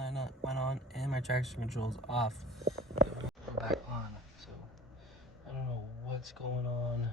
light went on and my traction control's off. I'm back on, so I don't know what's going on.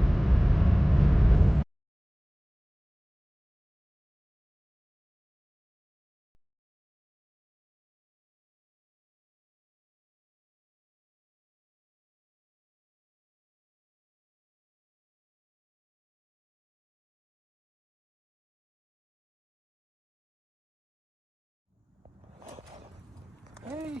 Hey!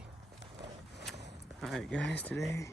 Alright guys, today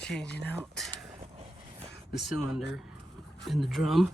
changing out the cylinder in the drum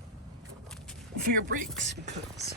for your brakes because,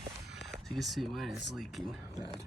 as you can see, mine is leaking bad.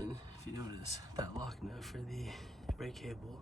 And if you notice, that lock nut for the brake cable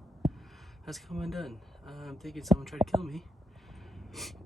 has come undone. I'm thinking someone tried to kill me,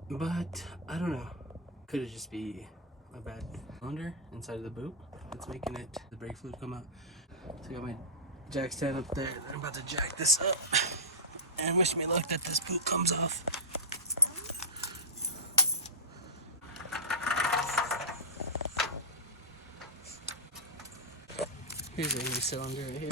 but I don't know. Could it just be a bad cylinder inside of the boot that's making it the brake fluid come out? So I got my jack stand up there. I'm about to jack this up, and wish me luck that this boot comes off. Here's a new cylinder right here.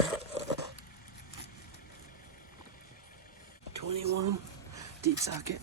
21 deep socket.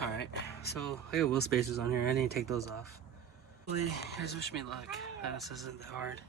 Alright, so I got wheel spacers on here. I need to take those off. Hopefully, guys, wish me luck that this isn't that hard.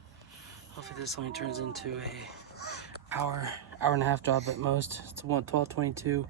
Hopefully this only turns into a hour and a half job at most. It's 12:22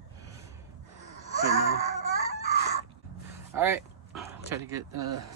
right now. Alright, try to get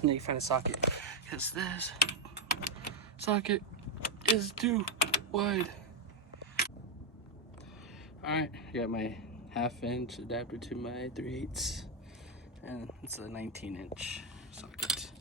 need to find a socket because this socket is too wide. Alright, I got my 1/2 inch adapter to my 3/8, and it's a 19-inch socket.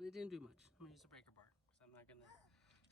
They didn't do much. I'm gonna use a breaker bar because I'm not gonna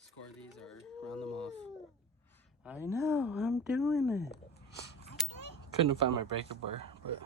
score these or round them off. I know, I'm doing it. Couldn't find my breaker bar, but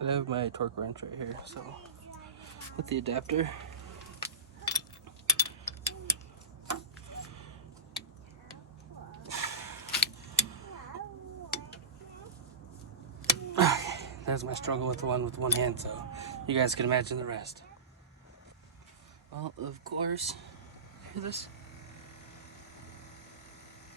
I have my torque wrench right here, so with the adapter. That's my struggle with the one with one hand, so you guys can imagine the rest. Well, of course, hear this?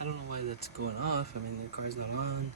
I don't know why that's going off. I mean, the car's not on.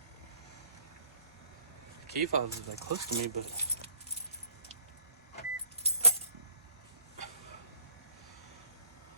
The key fob is like close to me, but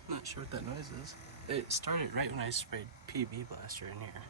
I'm not sure what that noise is. It started right when I sprayed PB Blaster in here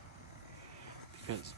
because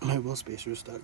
my wheel spacer is stuck.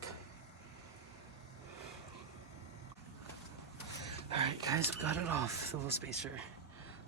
Alright guys, we got it off, the wheel spacer.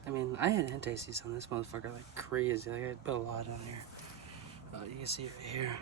I mean, I had anti-seize on this motherfucker like crazy. Like, I put a lot on here. You can see it right here.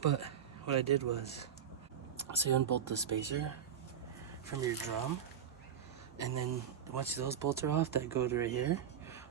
But what I did was, so you unbolt the spacer from your drum, and then once those bolts are off that go to right here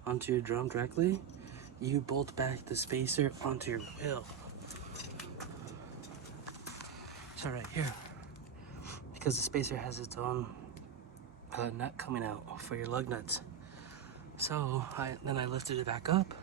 onto your drum directly, you bolt back the spacer onto your wheel. So right here, because the spacer has its own nut coming out for your lug nuts. So then I lifted it back up,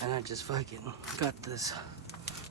and I just fucking got this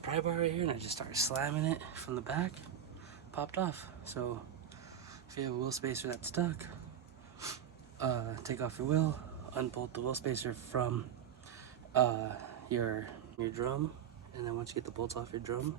pry bar right here, and I just started slamming it from the back. Popped off. So if you have a wheel spacer that's stuck, take off your wheel, unbolt the wheel spacer from your drum, and then once you get the bolts off your drum,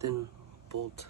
then bolt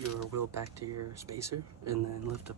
your wheel back to your spacer, and then lift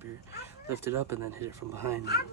it up, and then hit it from behind. And,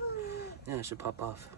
yeah, it should pop off.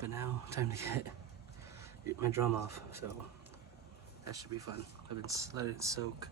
But now, time to get my drum off, so that should be fun. I've been letting it soak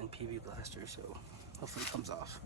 and PB blaster, so hopefully it comes off.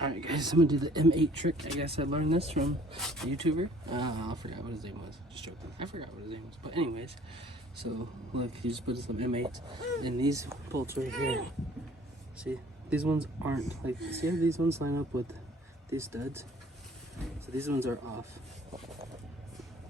Alright guys, I'm gonna do the M8 trick. I guess I learned this from a YouTuber. I forgot what his name was. Just joking. I forgot what his name was. But anyways, so look, he just put some M8s, and these bolts right here. See, these ones aren't like. See how these ones line up with these studs? So these ones are off.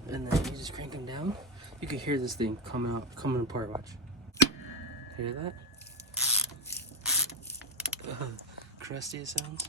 And then you just crank them down. You can hear this thing coming apart. Watch. Hear that? Crusty it sounds.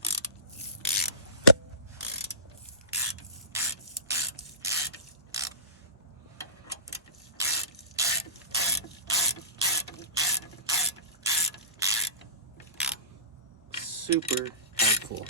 Super helpful.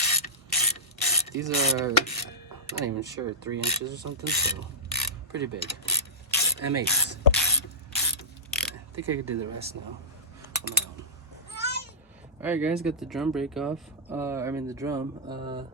These are, not even sure, 3 inches or something, so pretty big. M8s. I think I could do the rest now on my own. Alright guys, got the drum brake off. The drum.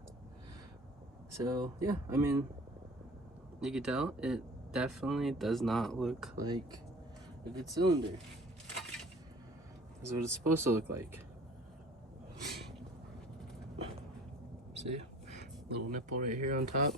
So yeah, I mean, you can tell it definitely does not look like a good cylinder. This is what it's supposed to look like. See? Little nipple right here on top.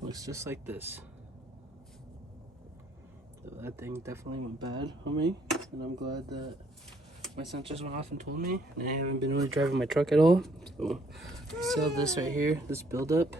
Looks just like this. So that thing definitely went bad on me, and I'm glad that my sensors went off and told me, and I haven't been really driving my truck at all. So I still have this right here, this buildup.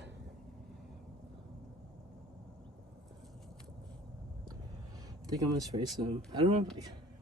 I think I'm gonna spray some, I don't know, I'm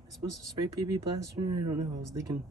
supposed to spray PB blaster? I don't know, I was thinking,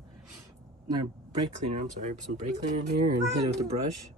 no, brake cleaner, I'm sorry, some brake cleaner in here and hit it with the brush.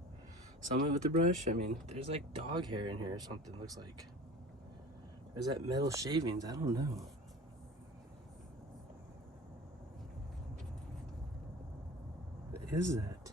Some of it with the brush. I mean, there's like dog hair in here or something, looks like. There's that metal shavings, I don't know. What is that?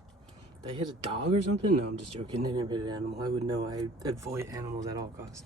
Did I hit a dog or something? No, I'm just joking. I didn't hit an animal. I would know. I avoid animals at all costs.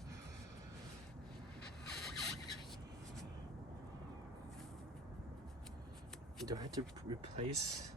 Do I have to replace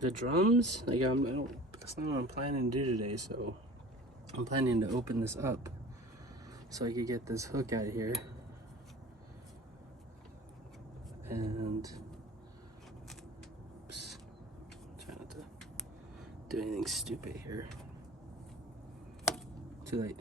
the drums? Like, that's not what I'm planning to do today, so I'm planning to open this up so I could get this hook out of here. And oops, try not to do anything stupid here. Too late.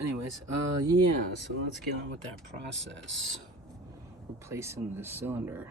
Anyways, yeah, so let's get on with that process. Replacing the cylinder.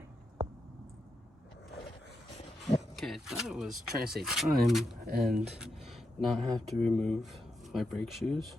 Okay, I thought it was trying to save time and not have to remove my brake shoes.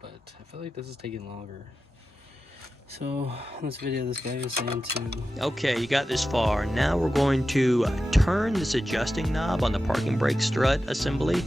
But I feel like this is taking longer. So in this video, this guy was saying to... Okay, you got this far. Now we're going to turn this adjusting knob on the parking brake strut assembly.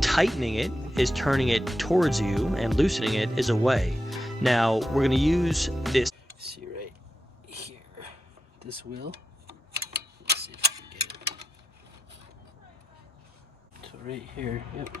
Tightening it is turning it towards you, and loosening it is away. Now we're going to use this. See right here, this wheel. Let's see if I can get it. So right here, yep.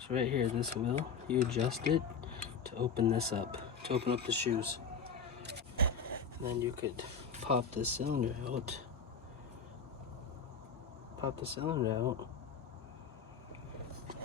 So right here, this wheel, you adjust it to open this up, to open up the shoes. And then you could pop the cylinder out. Pop the cylinder out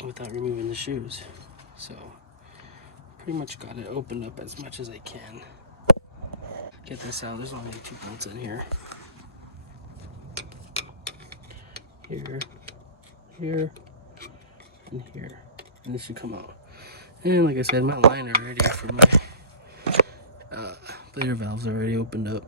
without removing the shoes. So pretty much got it opened up as much as I can. Get this out, there's only 2 bolts in here. Here, here, and here. And this should come out. And like I said, my liner ready for my bleeder valves already opened up.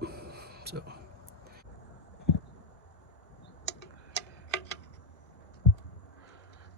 So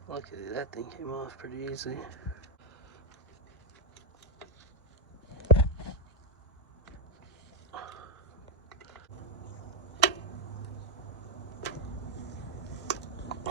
luckily that thing came off pretty easily.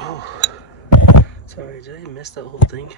Oh, sorry, did I miss that whole thing?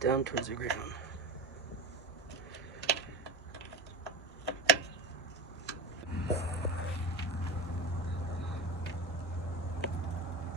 Down towards the ground.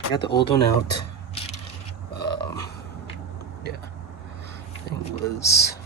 I got the old one out. Yeah, I think it was,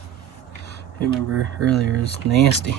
I remember earlier, it was nasty.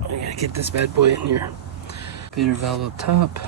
I gotta get this bad boy in here. Bleeder valve up top.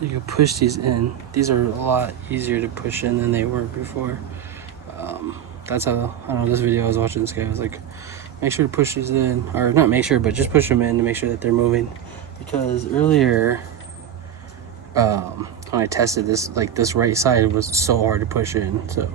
You can push these in. These are a lot easier to push in than they were before. that's how, I don't know, this video I was watching, this guy was like, make sure to push these in, or not make sure, but just push them in to make sure that they're moving. Because earlier, when I tested this, like this right side was so hard to push in, so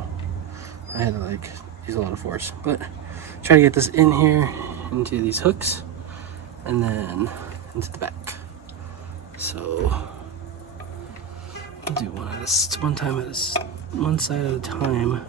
I had to like use a lot of force. But try to get this in here into these hooks and then into the back. So I'll do one side at a time.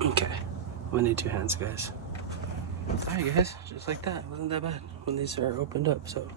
Okay, I'm gonna need 2 hands, guys. Alright guys, just like that. Wasn't that bad when these are opened up, so.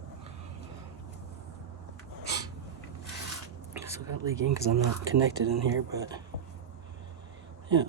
Still got leaking because I'm not connected in here, but yeah.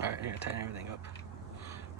Alright, I gotta tighten everything up.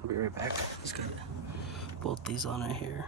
I'll be right back. Just gotta bolt these on right here.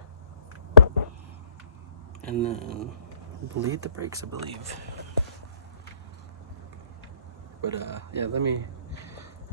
And then bleed the brakes, I believe. But yeah, I gotta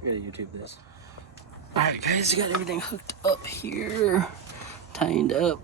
YouTube this. Alright guys, got everything hooked up here, tightened up.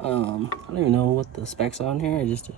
I don't even know what the specs on here. I just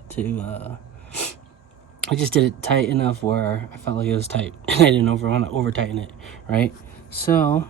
did it tight enough where I felt like it was tight and I didn't want to over tighten it, right? So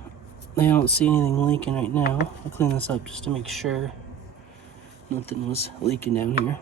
I don't see anything leaking right now. I'll clean this up just to make sure nothing was leaking down here.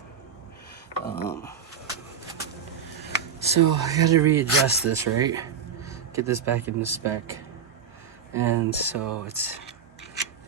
So I gotta readjust this, right? Get this back into spec. And so it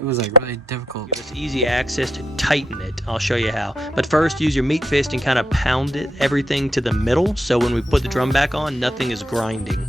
was like really difficult. Give us easy access to tighten it. I'll show you how. But first, use your meat fist and kind of pound everything to the middle, so when we put the drum back on, nothing is grinding.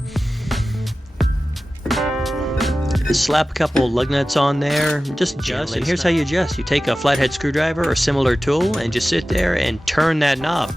Slap a couple lug nuts on there, just adjust, and here's how you adjust. You take a flathead screwdriver or similar tool and just sit there and turn that knob.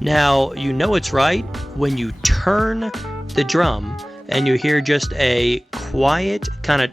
Now, you know it's right when you turn the drum and you hear just a quiet kind of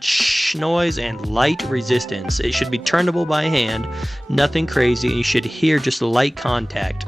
noise and light resistance. It should be turnable by hand, nothing crazy, and you should hear just light contact.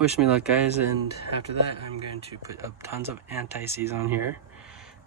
Wish me luck, guys, and after that I'm going to put up tons of anti-seize on here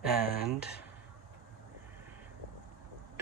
and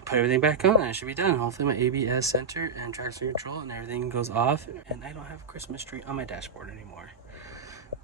put everything back on and it should be done. Hopefully my ABS center and traction control and everything goes off and I don't have a Christmas tree on my dashboard anymore.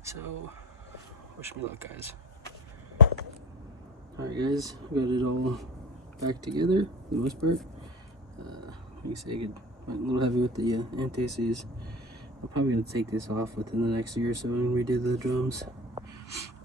So wish me luck, guys. Alright guys, got it all back together for the most part. Like I say, I went a little heavy with the anti-seize. I'm probably going to take this off within the next year or so and redo the drums.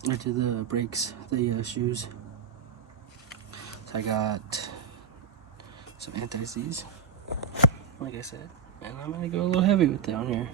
Or to the brakes, the shoes. So I got some anti-seize, like I said, and I'm going to go a little heavy with down here.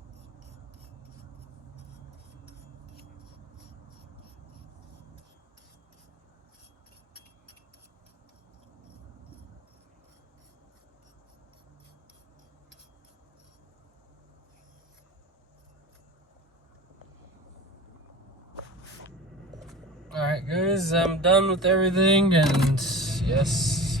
Alright guys, I'm done with everything, and yes,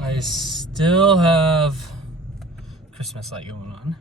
I still have Christmas light going on.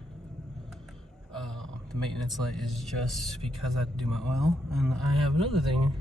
The maintenance light is just because I have to do my oil, and I have another thing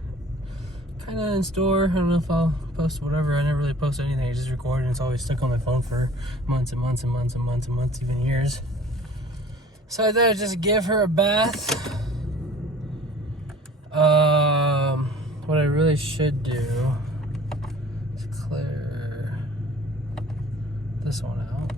kind of in store. I don't know if I'll post whatever. I never really post anything. I just record and it's always stuck on my phone for months and months and months and months and months, even years. So I thought I'd just give her a bath. What I really should do is clear this one out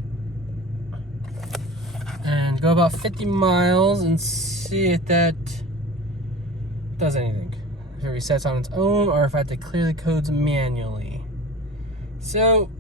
and go about 50 miles and see if that does anything. If it resets on its own or if I have to clear the codes manually. So,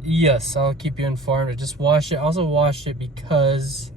yes, I'll keep you informed. I just washed it. I also washed it because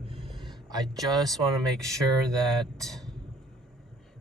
I just want to make sure that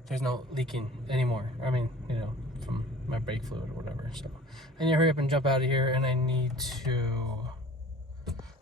there's no leaking anymore. I mean, you know, from my brake fluid or whatever. So I need to hurry up and jump out of here, and I need to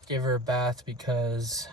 give her a bath because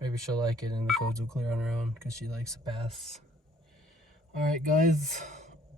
maybe she'll like it and the codes will clear on her own because she likes baths. Alright guys,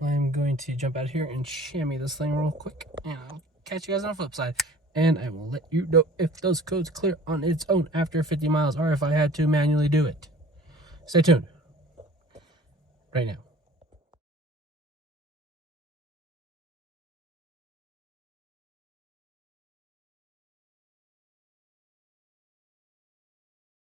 I'm going to jump out of here and chamois this thing real quick, and I'll catch you guys on the flip side. and I will let you know if those codes clear on its own after 50 miles or if I had to manually do it. Stay tuned right now.